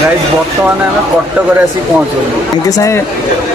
Guys बर्तमान आम कटक आसी पहुँचल इनके सागे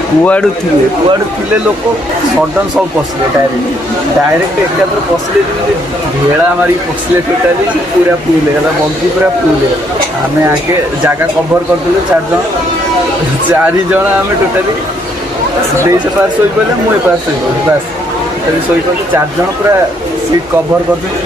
कुआड़ू थे लोक सडन सब पसले डायरेक्ट एकात्र पसले भेड़ा मारी पसले टोटाली पूरा फुल है बगी पूरा फुल है आम आगे जगह कभर करदेलु 4 जन आम टोटाली दे से पार शोई पड़े मुझे पार शोई पड़ी बास शोई पड़े 4 जन पूरा सीट कभर करदेलु।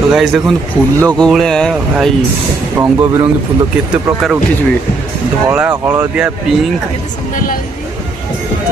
तो गाइस देखो फूल को भाया भाई रंग बिरंगी फूल केते प्रकार उठी धला हलदिया पिंक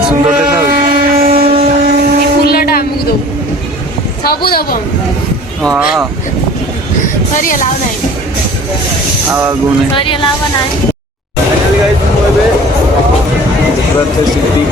सुंदर देखा फूलटा हमକୁ दो सब दबो हां सरी लाव नाही आगु नहीं सरी लाव नाही फाइनली गाइस मु एबे बर्थ सिटी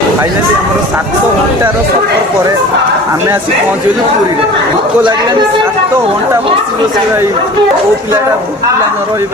फाइनाली आम 7 घंटार सफर पर आम आसी पहुँचल पुरी भोक लगे 7 घंटा बस बस भाई वो पिलाटा भोकला न रही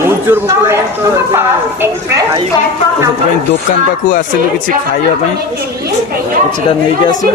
बहुत जोर भोक लगे तो दुकान पाखु आसिलु कि खाइबा किछटा नहीं आसू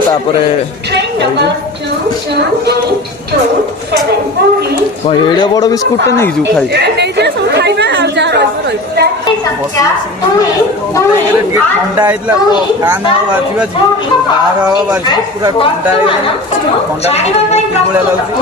एड़े बड़ बिस्कुट नहीं जो खाई ठंडा होता तो फैन हवा बाजी बाजी बाहर हवा बाजी पूरा ठंडा ठंडा भाया लगे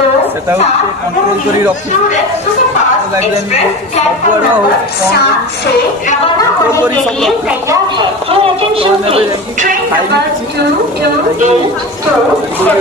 से कंट्रोल कर रखी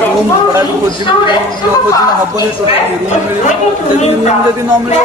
रूम भड़ा भी खोजने हबनी रूम जदि न मिले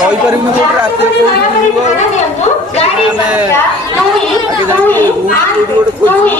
रहीपर रात गोटे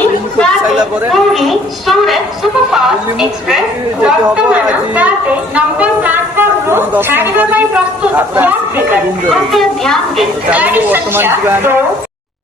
रूम खोज सारापर दर्शन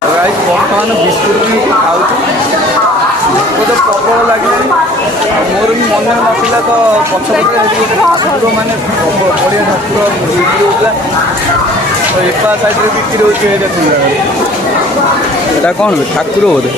बर्तमान बिस्कुट भी खाऊ गोटे प्रबल लगे मोर भी मन ना तो पछपटे ठाकुर मैंने बढ़िया ठाकुर बिक्री होता तो एपा साइड बिक्री होता कौन ठाकुर बोधे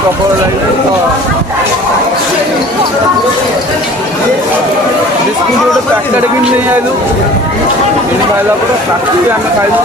प्रबल लगे तो बिस्कुट गोटे पैकेट भी नहीं आलु खाइला प्राकृतिक आम खाइलु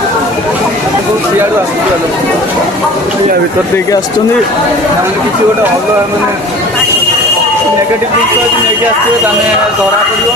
सियाड़ू आसा भर देखे आसुँच किसी गोटे अलग मैंने नेगेटिव जिन नहीं आसवे धरा पड़ो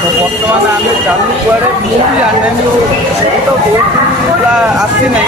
तो बर्तमान आम चालू कुआड़े मुझे जानी तो बहुत दिन आसी ना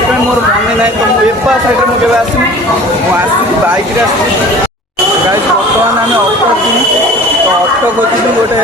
से मोर मन ना तो मुझे साइड में केवे आसनी मुझे बैक गाइस बर्तमान आम अटो तो अटो खोजु गोटे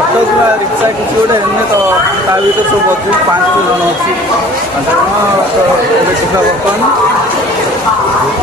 अटो कि रिक्शा किसी गोटे हेल्मे तो ता भर सब बचु 5 जन अच्छी 5 जन तो बर्तमान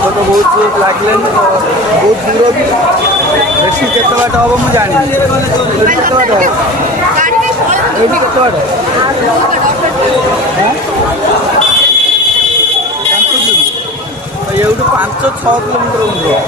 तो बहुत जोर लगे तो बहुत दूर भी बेसी के बाट हम मुझे जानी के बाट ये के बाट ये 5-6 किलोमीटर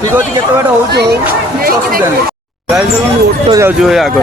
ठीक अच्छे केत बाट हो असुविधा नहीं गाइस ऑटो जाऊँ आगे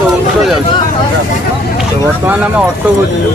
तो ऑटो जाऊँ तो बर्तमान आम ऑटो खोजु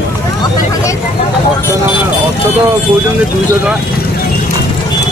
ऑटो तो कौन 200 टका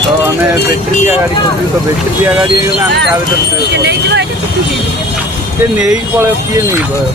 तो आम बैटेरी दिया गाड़ी खोजु तो बैटेरी दिया गाड़ी आम क्या नहीं पड़े किए नहीं पड़े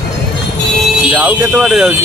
जाऊ के बाट जाऊँ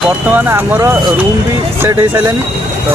बर्तमान आमर रूम भी सेट हो सारे तो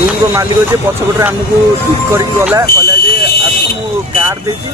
रूम रो मालिक अच्छे पछपटे आमको पिक कर गला कहला जे आज मु कार्ड देती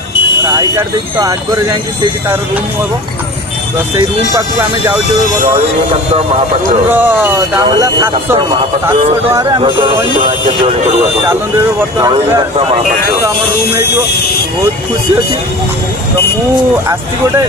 आई कार्ड देती तो आगे जाकि तार रूम हम तो से रूम पाक आम जाऊँ रूम दाम है 700 टका चलते बर्तमान तो आम रूम हो बहुत खुशी अच्छी तो मुझे गोटे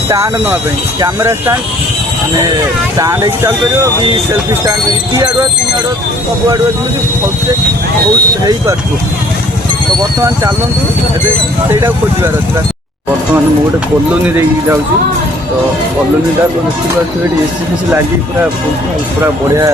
स्टाण्ड नापी कैमेरा स्टाण्ड मैंने स्टाण्ड हो चल पार भी सेल्फी स्टाण्ड 2 आड़ुआ 3 आड़ुआ सब आड़ुआ जमी भलसे बहुत हो पार तो बर्तमान चलतु एटा खोजार अच्छे बर्तमान मुझे गोटे कॉलोनी देखिए जाऊँ तो कॉलोनीटा तो देखिए एसी फेसी लगी पूरा पूरा बढ़िया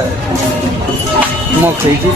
ଝକମକ ହେଇଛି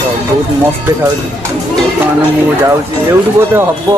ତ ବହୁତ ମସ୍ତ ଦେଖାଯାଉଛି। ବର୍ତ୍ତମାନ ମୁଁ ଯାଉଛି ଏଇଠୁ ବୋଧେ ହେବ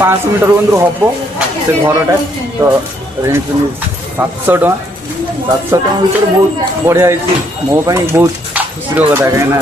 500 ମିଟର ପର୍ଯ୍ୟନ୍ତ ହେବ ସେ ଘରଟା। ତ ରେଣ୍ଟ 700 ଟଙ୍କା। 700 ଟଙ୍କା ଭିତରେ ବହୁତ ବଢ଼ିଆ ହେଇଛି ମୋ ପାଇଁ, ବହୁତ ଖୁସିର କଥା। କାହିଁକିନା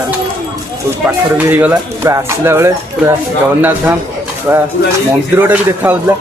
ବହୁତ ପାଖରେ ବି ହେଇଗଲା। ପୁରା ଆସିଲା ବେଳେ ପୁରା ଜଗନ୍ନାଥ ଧାମ ପୁରା ମନ୍ଦିରଟା ବି ଦେଖାହେଉଥିଲା।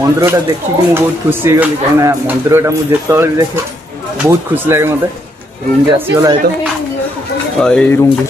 ମନ୍ଦିରଟା ଦେଖିକି ମୁଁ ବହୁତ ଖୁସି ହେଇଗଲି, କାହିଁକିନା ମନ୍ଦିରଟା ମୁଁ ଯେତେବେଳେ ବି ଦେଖେ ବହୁତ ଖୁସି ଲାଗେ ମୋତେ। ରୁମ୍ ବି ଆସିଗଲା ତ ଏଇ ରୁମ୍ ବି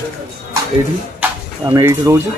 ଏଇଠି ଆମେ ଏଇଠି ରହୁଛୁ।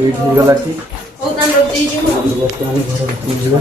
ଏଇଠି ହେଇଗଲା ଠିକ୍। ବର୍ତ୍ତମାନ ଘର ଯିବା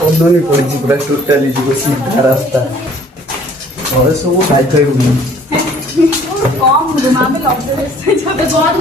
କଲୋନୀ ପଡ଼ିଛି ପୁରା ଟୋଟାଲି ଯିବ ସିଧା ରାସ୍ତା। ଘରେ ସବୁ ଖାଇ ଖାଇ ରୁମ୍।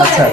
ଆଚ୍ଛା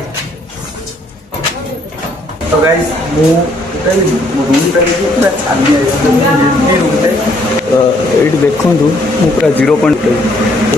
ତ ଗାଇସ୍ ମୁଁ ରୁମ୍ଟା ପୁରା ଖାଲି ରୁମ୍ଟେ। ଏଇଠି ଦେଖନ୍ତୁ ମୁଁ ପୁରା 0.5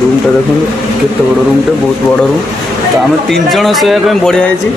ରୁମ୍ଟା ଦେଖନ୍ତୁ କେତେ ବଡ଼ ରୁମ୍ଟେ, ବହୁତ ବଡ଼ ରୁମ୍। ତ ଆମେ 3 ଜଣ ଶୋଇବା ପାଇଁ ବଢ଼ିଆ ହେଇଛି।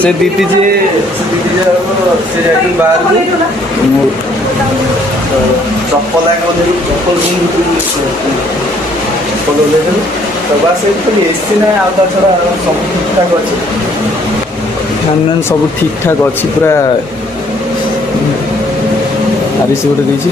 ସେ ଦିଦି ଯିଏ ସେ ଯାଇଛନ୍ତି ବାହାରକୁ। ମୁଁ ଚପଲ ଆଗ ଓହ୍ଲେଇଲି, ଚପଲ ଓହ୍ଲେଇଦେଲି। ତ ବାସ୍ ଏଇଠି ଖାଲି ଏସି ନାହିଁ, ଆଉ ତା ଛଡ଼ା ସବୁ ଠିକ୍ଠାକ୍ ଅଛି। ଫ୍ୟାନ୍ ସବୁ ଠିକ୍ଠାକ୍ ଅଛି ପୁରା। ଆରିସି ଗୋଟେ ଦେଇଛି।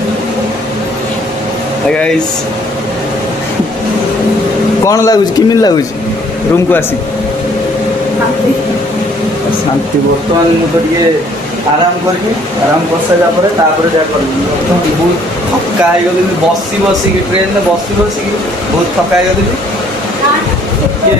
ଗାଇସ୍ କ'ଣ ଲାଗୁଛି, କେମିତି ଲାଗୁଛି ରୁମ୍କୁ ଆସିକି? ଶାନ୍ତି। ବର୍ତ୍ତମାନ ମୁଁ ତ ଟିକେ ଆରାମ କରିବି। ଆରାମ କରିସାରିଲା ପରେ ତାପରେ ଯାହା କରିବି। ବର୍ତ୍ତମାନ ବହୁତ ଥକା ହେଇଗଲିଣି ବସିକି ଟ୍ରେନ୍ରେ ବସିକି ବହୁତ ଥକା ହେଇଗଲିଣି। ଟିକେ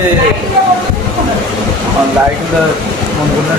ଲାଇଟ୍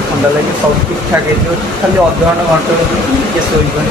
ଥଣ୍ଡା ଲାଗେ, ସବୁ ଠିକ୍ଠାକ୍ ହେଇଯିବ। ଖାଲି ଅଧଘଣ୍ଟା ଘଣ୍ଟେ ଟିକେ ଶୋଇପାରେ,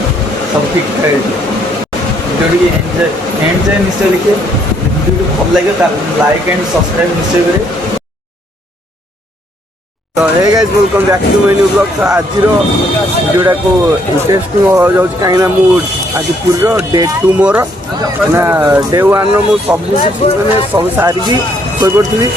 ସବୁ ଠିକ୍ଠାକ୍ ହେଇଯିବ। ଭିଡ଼ିଓ ଟିକେ ଏଣ୍ଡ ଯାଏ ନିଶ୍ଚୟ ଦେଖିବେ। ଭିଡ଼ିଓ ଭଲ ଲାଗିବ ତାହେଲେ ଲାଇକ୍ ଆଣ୍ଡ ସବସ୍କ୍ରାଇବ୍ ନିଶ୍ଚୟ କରିବେ। ତ hey guys welcome back to my new blog. ତ ଆଜିର ଭିଡ଼ିଓଟାକୁ ଇଣ୍ଟରେଷ୍ଟିଂ ଯାଉଛି, କାହିଁକିନା ମୁଁ ଆଜି ପୁରୀର ଡେ 2 ମୋର ନା ଡେ 1ର ମୁଁ ସବୁ ସାରିକି ଶୋଇପଡ଼ିଥିଲି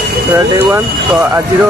ଡେ 1। ତ ଆଜିର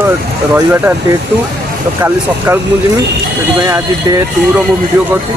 ରହିବାଟା ଡେ 2। ତ କାଲି ସକାଳକୁ ମୁଁ ଯିବି, ସେଥିପାଇଁ ଆଜି ଡେ 2ର ମୁଁ ଭିଡ଼ିଓ କରୁଛି।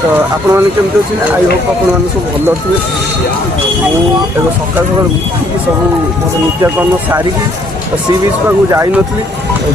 ତ ଆପଣମାନେ କେମିତି ଅଛନ୍ତି? ଆଇ ହୋପ୍ ଆପଣମାନେ ସବୁ ଭଲ ଥିବେ। ମୁଁ ଏବେ ସକାଳୁ ଉଠିକି ସବୁ ମୋର ନିତ୍ୟକର୍ମ ସାରିକି ସି ବିଚ୍ ପାଖକୁ ଯାଇନଥିଲି,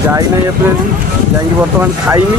ଯାଇନାହିଁ ଏପ୍ରିଲ। ଯାଇକି ବର୍ତ୍ତମାନ ଖାଇନି,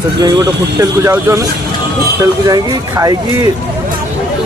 ସେଥିପାଇଁ ଗୋଟେ ହୋଟେଲକୁ ଯାଉଛୁ। ଆମେ ହୋଟେଲକୁ ଯାଇକି ଖାଇକି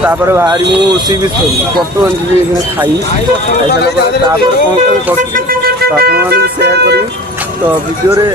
ତାପରେ ବାହାରି ମୁଁ ସି ବିଚ୍ କରିବି। ବର୍ତ୍ତମାନ ଯିବି ଖାଇସାରିଲା ପରେ ତାପରେ କ'ଣ କରୁଛି ତ ଆପଣମାନଙ୍କୁ ସେୟାର କରିବି। ତ ଭିଡ଼ିଓରେ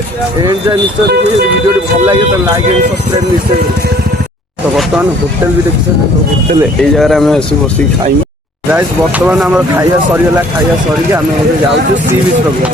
ଏଣ୍ଡ ଯାଏ ନିଶ୍ଚୟ ଦେଖିବେ। ଭିଡ଼ିଓଟି ଭଲ ଲାଗେ ତ ଲାଇକ୍ ଆଣ୍ଡ ସବସ୍କ୍ରାଇବ୍ ନିଶ୍ଚୟ କରିବେ। ତ ବର୍ତ୍ତମାନ ହୋଟେଲ ବି ଦେଖିଛନ୍ତି। ହୋଟେଲ ଏଇ ଜାଗାରେ ଆମେ ବସିକି ଖାଇବୁ। ଗାଇସ୍ ବର୍ତ୍ତମାନ ଆମର ଖାଇବା ସରିଗଲା। ଖାଇବା ସରିକି ଆମେ ଏବେ ଯାଉଛୁ ସି ବିଚ୍ ପାଖକୁ।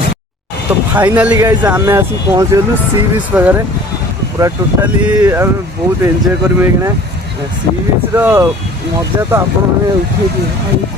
ତ ଫାଇନାଲି ଗାଇସ୍ ଆମେ ଆସିକି ପହଞ୍ଚିଗଲୁ ସି ବିଚ୍ ପାଖରେ। ପୁରା ଟୋଟାଲି ଆମେ ବହୁତ ଏନ୍ଜୟ କରିବୁ ଏଇଖିଣା। ସି ବିଚ୍ର ମଜା ତ ଆପଣମାନେ ଉଠେଇଥିବେ।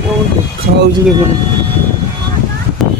କ'ଣ ଦେଖାହେଉଛି ଦେଖନ୍ତୁ,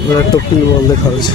ପୁରା ଟୋପି ଭଲ ଦେଖାହେଉଛି।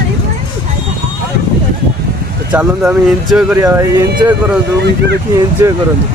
ଚାଲନ୍ତୁ ଆମେ ଏନ୍ଜୟ କରିବା ଭାଇ। ଏନ୍ଜୟ କରନ୍ତୁ, ଭିଡ଼ିଓ ଦେଖି ଏନ୍ଜୟ କରନ୍ତୁ।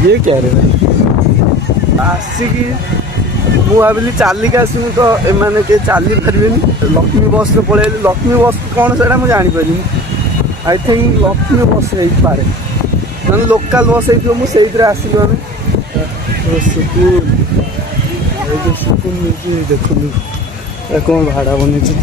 ଇଏ କ୍ୟାରେ ଭାଇ ଆସିକି ମୁଁ ଭାବିଲି ଚାଲିକି ଆସିବୁ, ତ ଏମାନେ କେହି ଚାଲି ପାରିବେନି। ଲକ୍ଷ୍ମୀ ବସ୍ରେ ପଳେଇଲି। ଲକ୍ଷ୍ମୀ ବସ୍ କ'ଣ ସେଇଟା ମୁଁ ଜାଣିପାରିନି। ଆଇ ଥିଙ୍କ ଲକ୍ଷ୍ମୀ ବସ୍ ହେଇପାରେ, ନହେଲେ ଲୋକାଲ୍ ବସ୍ ହେଇଥିବ। ମୁଁ ସେଇଥିରେ ଆସିଲୁ ଆମେ। ସୁକୁନ ଏଇ ଯେଉଁ ସୁକୁନ ମିଳୁଛି ଦେଖନ୍ତୁ, କ'ଣ ଭାଡ଼ା ବନେଇଛି,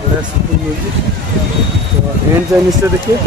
ବଢ଼ିଆ ସୁକୁନ ମିଳୁଛି। ତ ଏଣ୍ଡ ଯାଏ ନିଶ୍ଚୟ ଦେଖିବେ।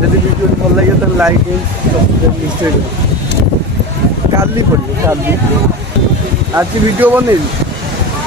ଯଦି ଭିଡ଼ିଓ ଭଲ ଲାଗିବ ତାହେଲେ ଲାଇକ୍ ସବସ୍କ୍ରାଇବ୍ ନିଶ୍ଚୟ କରିବେ। କାଲି ପଡ଼ିବ, କାଲି ଆଜି ଭିଡ଼ିଓ ବନେଇବି,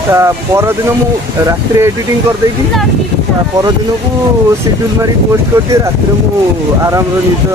ତା ପରଦିନ ମୁଁ ରାତିରେ ଏଡ଼ିଟିଂ କରିଦେଇକି ତା ପରଦିନକୁ ସିଡ୍ୟୁଲ୍ ମାରି ପୋଷ୍ଟ କରିଦିଏ। ରାତିରେ ମୁଁ ଆରାମରେ ନିଜ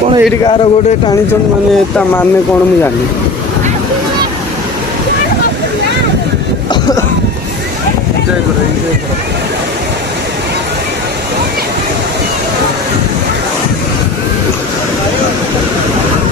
କ'ଣ ଏଇଠି କାହାର ଗୋଟେ ଟାଣିଛନ୍ତି, ମାନେ ତା ମାନେ କ'ଣ ମୁଁ ଜାଣିନି। ଏନ୍ଜୟ କର, ଏନ୍ଜୟ କର।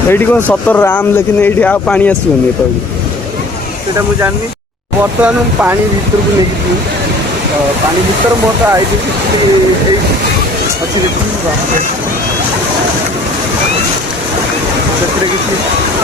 ଏଇଠି କ'ଣ ସତର ରାମ ଲେଖିନି, ଏଇଠି ଆଉ ପାଣି ଆସିବନି ଏତେବେଳେ, ସେଇଟା ମୁଁ ଜାଣିନି। ବର୍ତ୍ତମାନ ମୁଁ ପାଣି ଭିତରକୁ ନେଇକି ଯିବି। ପାଣି ଭିତରେ ମୋର ତ ଆଇଡି ଏଇଠି ଅଛି, ଦେଖିବି ସେଥିରେ କିଛି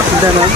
ଅସୁବିଧା ନାହିଁ।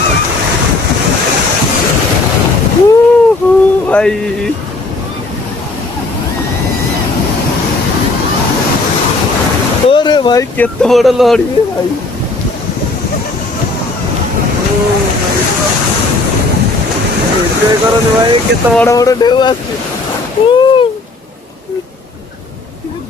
ଭାଇ भाई केते बड़ लहड़ी है भाई एंजॉय करो भाई केते बड़ बड़ ढेउ आसी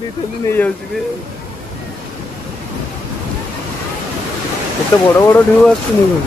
लिटरली नहीं जाउची बे केते बड़ बड़ ढेउ आसी नहीं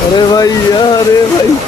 अरे भाई अरे भाई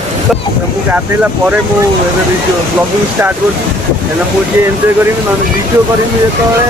ମୁଁ ଗାଧେଇଲା ପରେ ମୁଁ ଏବେ ଭିଡ଼ିଓ ବ୍ଲଗିଂ ଷ୍ଟାର୍ଟ କରୁଛି ହେଲେ ମୁଁ ଟିକେ ଏନ୍ଜୟ କରିବି ନହେଲେ ଭିଡ଼ିଓ କରିବି ଯେତେବେଳେ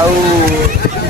ଆଉ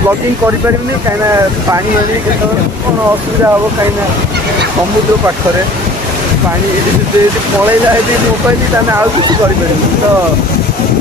ବ୍ଲଗିଂ କରିପାରିବିନି କାହିଁକିନା ପାଣି ମାଣି କେତେବେଳେ କ'ଣ ଅସୁବିଧା ହେବ କାହିଁକିନା ସମୁଦ୍ର ପାଖରେ ପାଣି ଏଠି ଯଦି ପଳେଇଲା ଏଠି ମୋବାଇଲ ତାହେଲେ ଆଉ କିଛି କରିପାରିବିନି ତ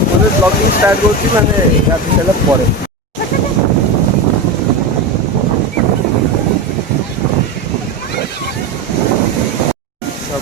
ମୁଁ ବ୍ଲଗିଂ ଷ୍ଟାର୍ଟ କରୁଛି ମାନେ ଗାଧେଇ ସାରିଲା ପରେ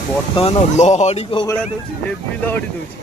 ବର୍ତ୍ତମାନ ଲହଡ଼ି କୋଉ ଭଳିଆ ଦଉଛି ହେଭି ଲହଡ଼ି ଦଉଛି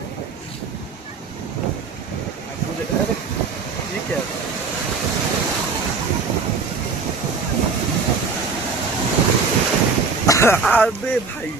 ଆବେ ଭାଇ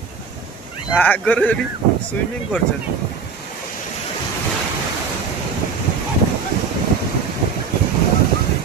ଆଗରେ ଯଦି ସୁଇମିଂ କରୁଛନ୍ତି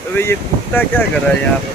अबे ये कुत्ता क्या कर रहा है यहाँ पर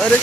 अरे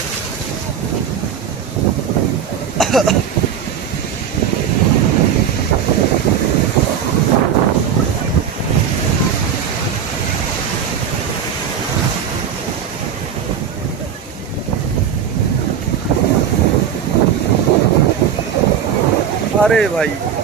अरे भाई